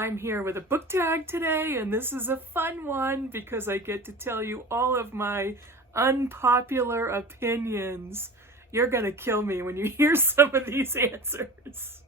I'm here with a book tag today, and this is a fun one because I get to tell you all of my unpopular opinions. You're gonna kill me when you hear some of these answers.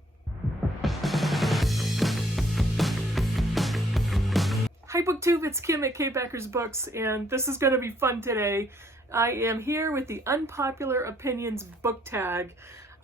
Hi BookTube, it's Kim at K Becker's Books, and this is gonna be fun today. I am here with the Unpopular Opinions book tag.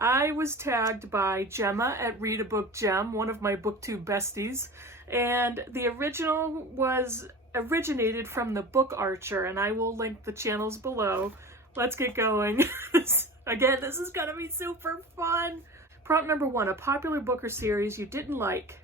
I was tagged by Gemma at Read a Book Gem, one of my BookTube besties, and the original originated from the Book Archer, and I will link the channels below. Let's get going. Again, this is gonna be super fun. Prompt number 1, a popular book or series you didn't like.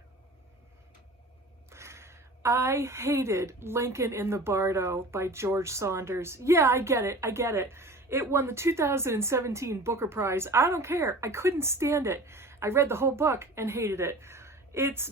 I hated Lincoln in the Bardo by George Saunders. Yeah, I get it. It won the 2017 Booker Prize. I don't care. I couldn't stand it. I read the whole book and hated it. It's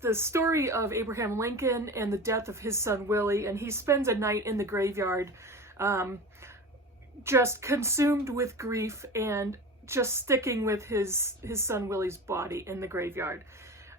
the story of Abraham Lincoln and the death of his son Willie, and he spends a night in the graveyard just consumed with grief and just sticking with his son Willie's body in the graveyard.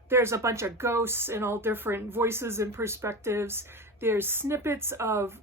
There's a bunch of ghosts in all different voices and perspectives. There's snippets of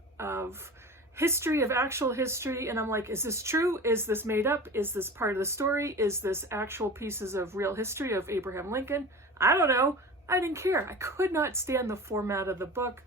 history, of actual history, and I'm like, is this true? Is this made up? Is this part of the story? Is this actual pieces of real history of Abraham Lincoln? I don't know. I didn't care. I could not stand the format of the book.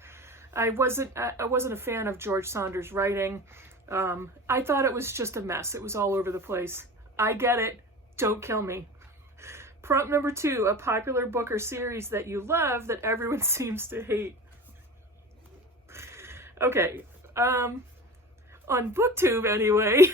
I wasn't a fan of George Saunders' writing. I thought it was just a mess. It was all over the place. I get it. Don't kill me. Prompt number 2, a popular book or series that you love that everyone seems to hate. Okay, on BookTube anyway,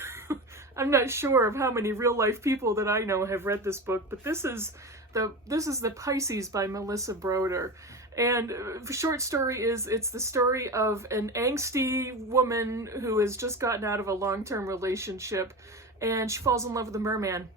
I'm not sure of how many real-life people that I know have read this book, but this is the Pisces by Melissa Broder. And the short story is, it's the story of an angsty woman who has just gotten out of a long-term relationship, and she falls in love with a merman.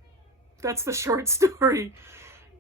That's the short story.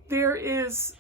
There's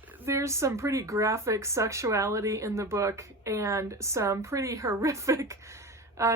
some pretty graphic sexuality in the book and some pretty horrific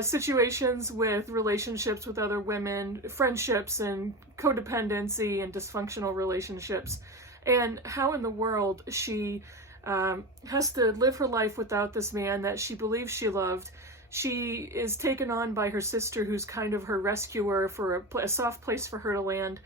situations with relationships with other women, friendships and codependency and dysfunctional relationships, and how in the world she has to live her life without this man that she believes she loved. She is taken on by her sister, who's kind of her rescuer for a soft place for her to land.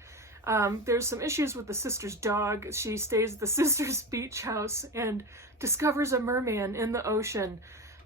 There's some issues with the sister's dog. She stays at the sister's beach house and discovers a merman in the ocean,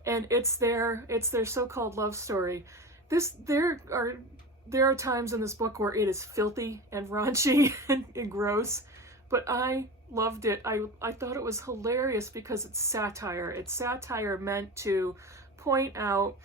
and it's their so-called love story. There are times in this book where it is filthy and raunchy and gross, but I loved it. I thought it was hilarious because it's satire. It's satire meant to point out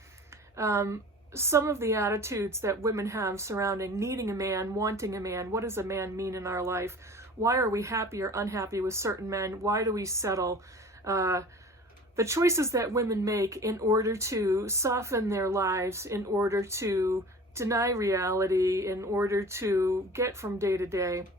some of the attitudes that women have surrounding needing a man, wanting a man. What does a man mean in our life? Why are we happy or unhappy with certain men? Why do we settle? The choices that women make in order to soften their lives, in order to deny reality, in order to get from day to day.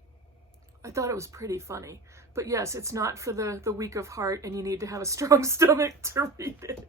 I thought it was pretty funny. But yes, it's not for the weak of heart, and you need to have a strong stomach to read it.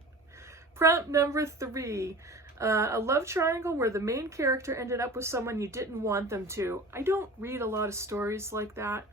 Prompt number 3. A love triangle where the main character ended up with someone you didn't want them to. I don't read a lot of stories like that.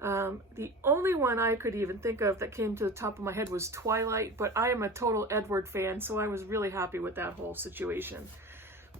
The only one I could even think of that came to the top of my head was Twilight, but I am a total Edward fan, so I was really happy with that whole situation.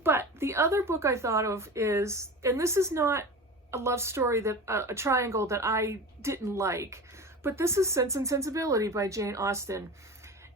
But the other book I thought of is, and this is not a love story, that a triangle that I didn't like, but this is Sense and Sensibility by Jane Austen.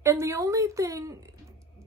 And the only thing,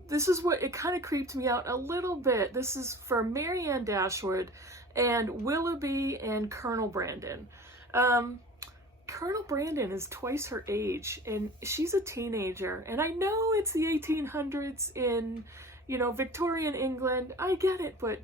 this is what, it kind of creeped me out a little bit. This is for Marianne Dashwood and Willoughby and Colonel Brandon. Colonel Brandon is twice her age, and she's a teenager. And I know it's the 1800s in, Victorian England. I get it, but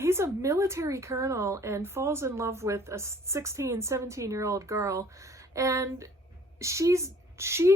he's a military colonel and falls in love with a 16, 17-year-old girl. And she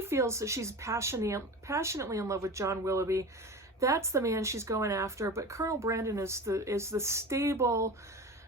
feels that she's passionately in love with John Willoughby. That's the man she's going after. But Colonel Brandon is the stable,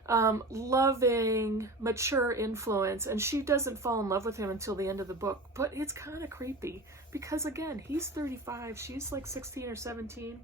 loving, mature influence, and she doesn't fall in love with him until the end of the book. But it's kind of creepy because, again, he's 35, she's like 16 or 17.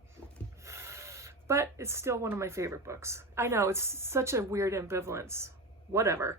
But it's still one of my favorite books. I know, it's such a weird ambivalence. Whatever.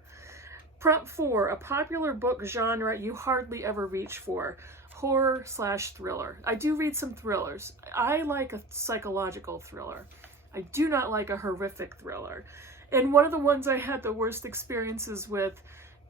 Prompt 4, a popular book genre you hardly ever reach for. Horror/thriller. I do read some thrillers. I like a psychological thriller. I do not like a horrific thriller. And one of the ones I had the worst experiences with,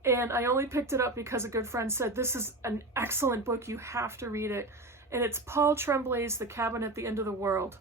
and I only picked it up because a good friend said, this is an excellent book, you have to read it. And it's Paul Tremblay's The Cabin at the End of the World.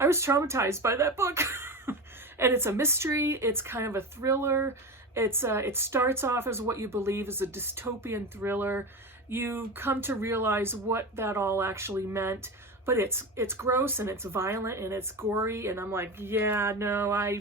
I was traumatized by that book. And it's a mystery, it's kind of a thriller. It starts off as what you believe is a dystopian thriller. You come to realize what that all actually meant, but it's gross and it's violent and it's gory, and I'm like, yeah, no,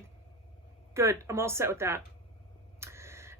good, I'm all set with that.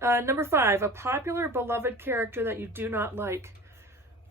Number 5, a popular beloved character that you do not like.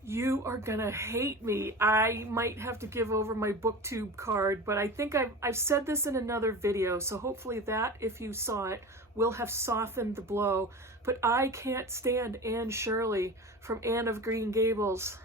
You are gonna hate me. I might have to give over my booktube card, but I think I've said this in another video, so hopefully that, if you saw it, will have softened the blow. But I can't stand Anne Shirley from Anne of Green Gables.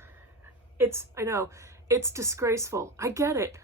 I know, it's disgraceful. I get it.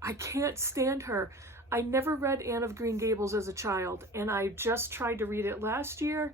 I can't stand her. I never read Anne of Green Gables as a child, and I just tried to read it last year.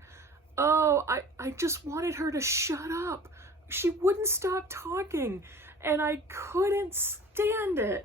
Oh, I just wanted her to shut up. She wouldn't stop talking, and I couldn't stand it.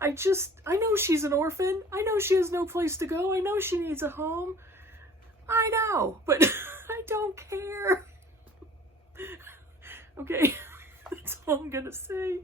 I know she's an orphan. I know she has no place to go. I know she needs a home. I know, but I don't care. Okay, that's all I'm gonna say.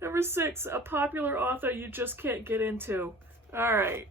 Number 6, a popular author you just can't get into. All right.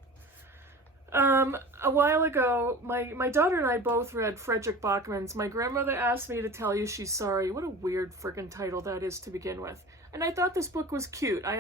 A while ago, my daughter and I both read Fredrik Backman's My Grandmother Asked Me to Tell You She's Sorry. What a weird frickin' title that is to begin with. And I thought this book was cute. I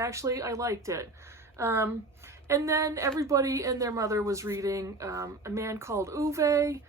liked it. And then everybody and their mother was reading A Man Called Uwe,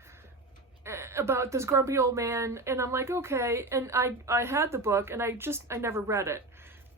about this grumpy old man, and I'm like, okay, and I had the book, and I never read it.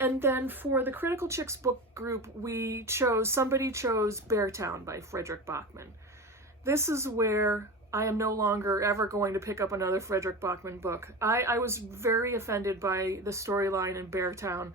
And then for the Critical Chicks book group, somebody chose Beartown by Fredrik Backman. This is where I am no longer ever going to pick up another Fredrik Backman book. I was very offended by the storyline in Beartown.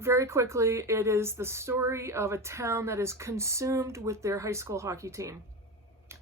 Very quickly, it is the story of a town that is consumed with their high school hockey team.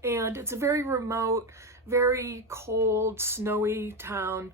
And it's a very remote, very cold, snowy town,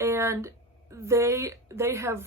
and they have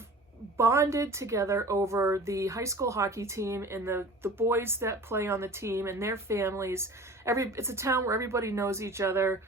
bonded together over the high school hockey team and the boys that play on the team and their families. It's a town where everybody knows each other.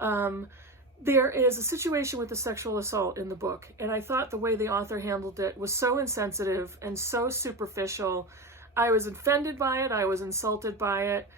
There is a situation with the sexual assault in the book, and I thought the way the author handled it was so insensitive and so superficial. I was offended by it. I was insulted by it.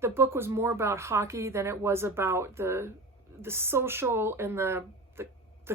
The book was more about hockey than it was about the social and the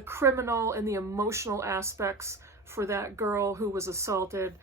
criminal and the emotional aspects for that girl who was assaulted.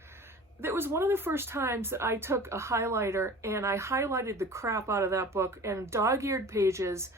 It was one of the first times that I took a highlighter and I highlighted the crap out of that book and dog-eared pages,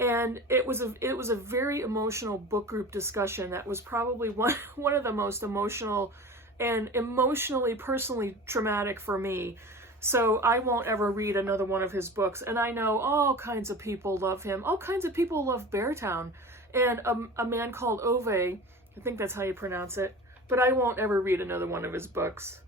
and it was a very emotional book group discussion that was probably one of the most emotional and emotionally, personally traumatic for me. So I won't ever read another one of his books, and I know all kinds of people love him. All kinds of people love Beartown, and A Man Called Uwe, I think that's how you pronounce it, but I won't ever read another one of his books.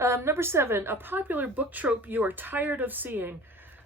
Number 7, a popular book trope you are tired of seeing.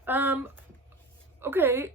Okay,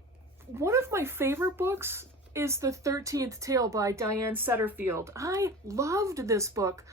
one of my favorite books is The 13th Tale by Diane Setterfield. I loved this book,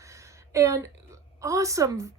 and awesome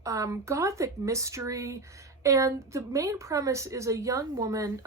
gothic mystery, and the main premise is a young woman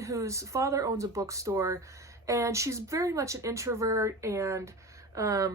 whose father owns a bookstore, and she's very much an introvert and a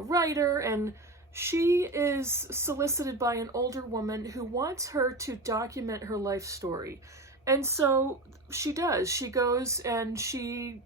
writer, and she is solicited by an older woman who wants her to document her life story. And so she does. She goes and she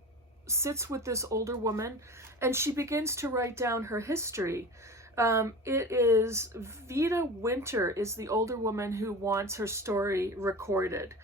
sits with this older woman, and she begins to write down her history. It is Vita Winter is the older woman who wants her story recorded.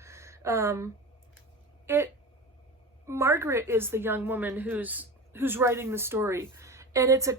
Margaret is the young woman who's writing the story, and it's a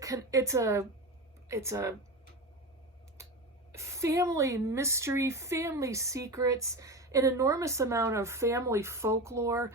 family mystery, family secrets, an enormous amount of family folklore.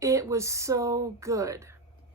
It was so good.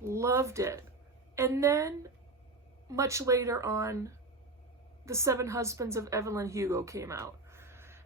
Loved it. And then much later on, The 7 Husbands of Evelyn Hugo came out.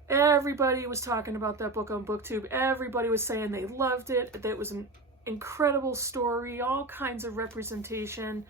Everybody was talking about that book on BookTube. Everybody was saying they loved it. That it was an incredible story, all kinds of representation.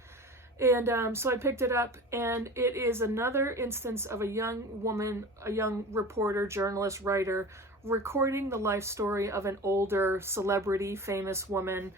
And so I picked it up, and it is another instance of a young woman, a young reporter, journalist, writer, recording the life story of an older celebrity, famous woman,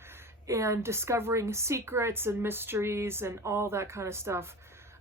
and discovering secrets and mysteries and all that kind of stuff.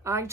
I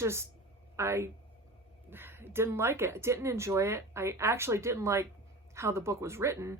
didn't like it. Didn't enjoy it. I actually didn't like how the book was written,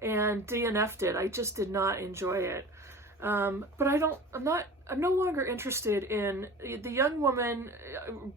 and DNF'd it. I just did not enjoy it. But I'm no longer interested in the young woman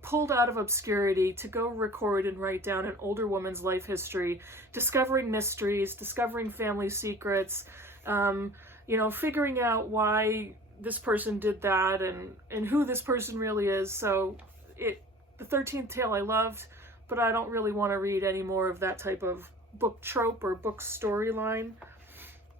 pulled out of obscurity to go record and write down an older woman's life history, discovering mysteries, discovering family secrets, figuring out why this person did that and who this person really is. So the 13th Tale I loved, but I don't really want to read any more of that type of book trope or book storyline.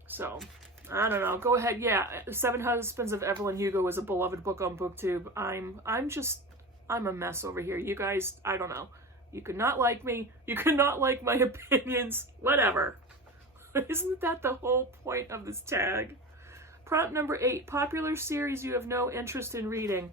So I don't know. Go ahead. Yeah, Seven Husbands of Evelyn Hugo is a beloved book on BookTube. I'm a mess over here. You guys, I don't know. You could not like me. You could not like my opinions. Whatever. Isn't that the whole point of this tag? Prompt number 8. Popular series you have no interest in reading.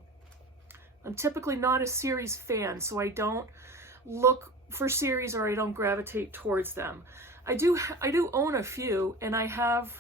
I'm typically not a series fan, so I don't look for series or I don't gravitate towards them. I do own a few, and I have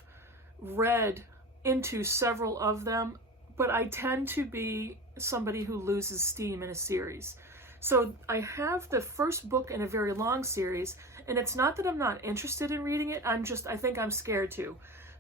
read into several of them, but I tend to be somebody who loses steam in a series. So I have the first book in a very long series, and it's not that I'm not interested in reading it, I think I'm scared to,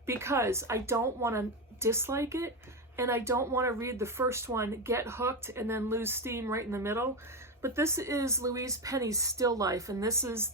because I don't want to dislike it, and I don't want to read the first one, get hooked, and then lose steam right in the middle. But this is Louise Penny's Still Life, and this is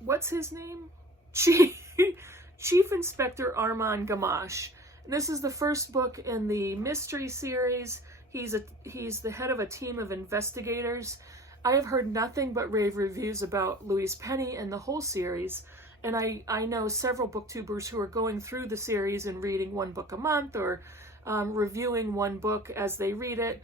what's his name? Chief Inspector Armand Gamache. And this is the first book in the mystery series. He's the head of a team of investigators. I have heard nothing but rave reviews about Louise Penny and the whole series, and I know several booktubers who are going through the series and reading one book a month or reviewing one book as they read it.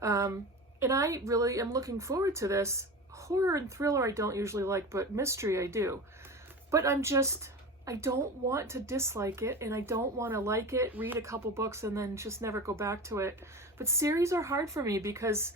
And I really am looking forward to this. Horror and thriller I don't usually like, but mystery I do. But I don't want to dislike it, and I don't want to like it, read a couple books, and then just never go back to it. But series are hard for me because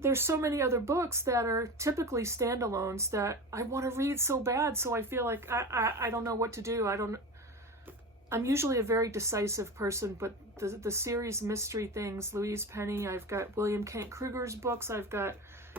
there's so many other books that are typically standalones that I want to read so bad, so I feel like I don't know what to do. I'm usually a very decisive person, but the series mystery things, Louise Penny, I've got William Kent Kruger's books, I've got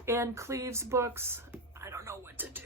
Anne Cleeve's books. I don't know what to do.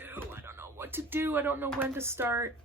I don't know when to start.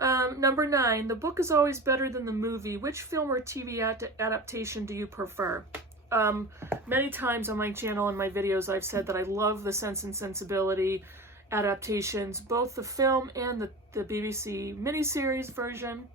Number 9, the book is always better than the movie. Which film or TV adaptation do you prefer? Many times on my channel and my videos I've said that I love the Sense and Sensibility adaptations, both the film and the BBC miniseries version.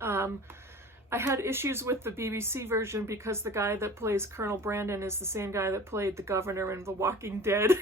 I had issues with the BBC version because the guy that plays Colonel Brandon is the same guy that played the governor in The Walking Dead.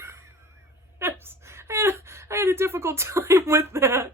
I had a difficult time with that,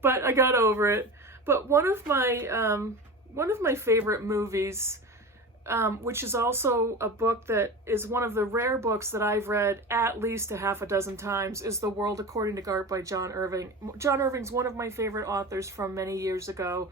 but I got over it. But one of my favorite movies, which is also a book that is one of the rare books that I've read at least a half a dozen times, is The World According to Garp by John Irving. John Irving's one of my favorite authors from many years ago.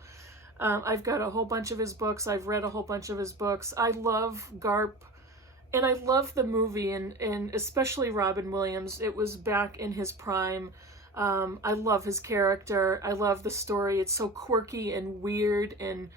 I've got a whole bunch of his books. I've read a whole bunch of his books. I love Garp, and I love the movie, and especially Robin Williams. It was back in his prime. I love his character. I love the story. It's so quirky and weird and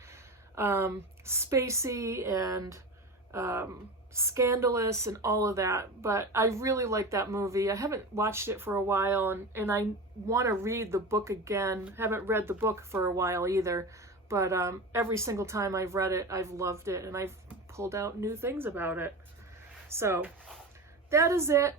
spacey and scandalous and all of that. But I really like that movie. I haven't watched it for a while, and I want to read the book again. Haven't read the book for a while either. But every single time I've read it, I've loved it, and I've pulled out new things about it. So that is it.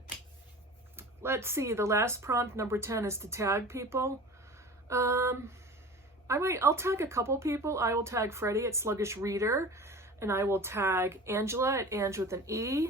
Let's see, the last prompt, number 10, is to tag people. I'll tag a couple people. I will tag Freddie at Sluggish Reader, and I will tag Angela at Ange with an E,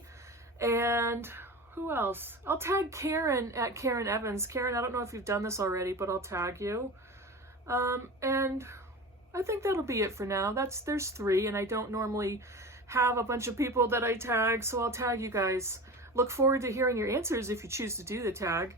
and who else? I'll tag Karen at Karen Evans. Karen, I don't know if you've done this already, but I'll tag you. And I think that'll be it for now. There's 3, and I don't normally have a bunch of people that I tag, so I'll tag you guys. look forward to hearing your answers if you choose to do the tag.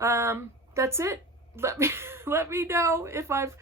That's it. Let me know if I've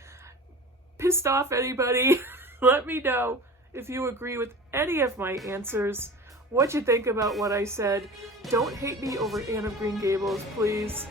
pissed off anybody. Let me know if you agree with any of my answers, what you think about what I said. Don't hate me over Anne of Green Gables, please.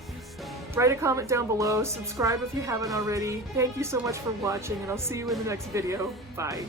Write a comment down below, subscribe if you haven't already. Thank you so much for watching, and I'll see you in the next video. Bye.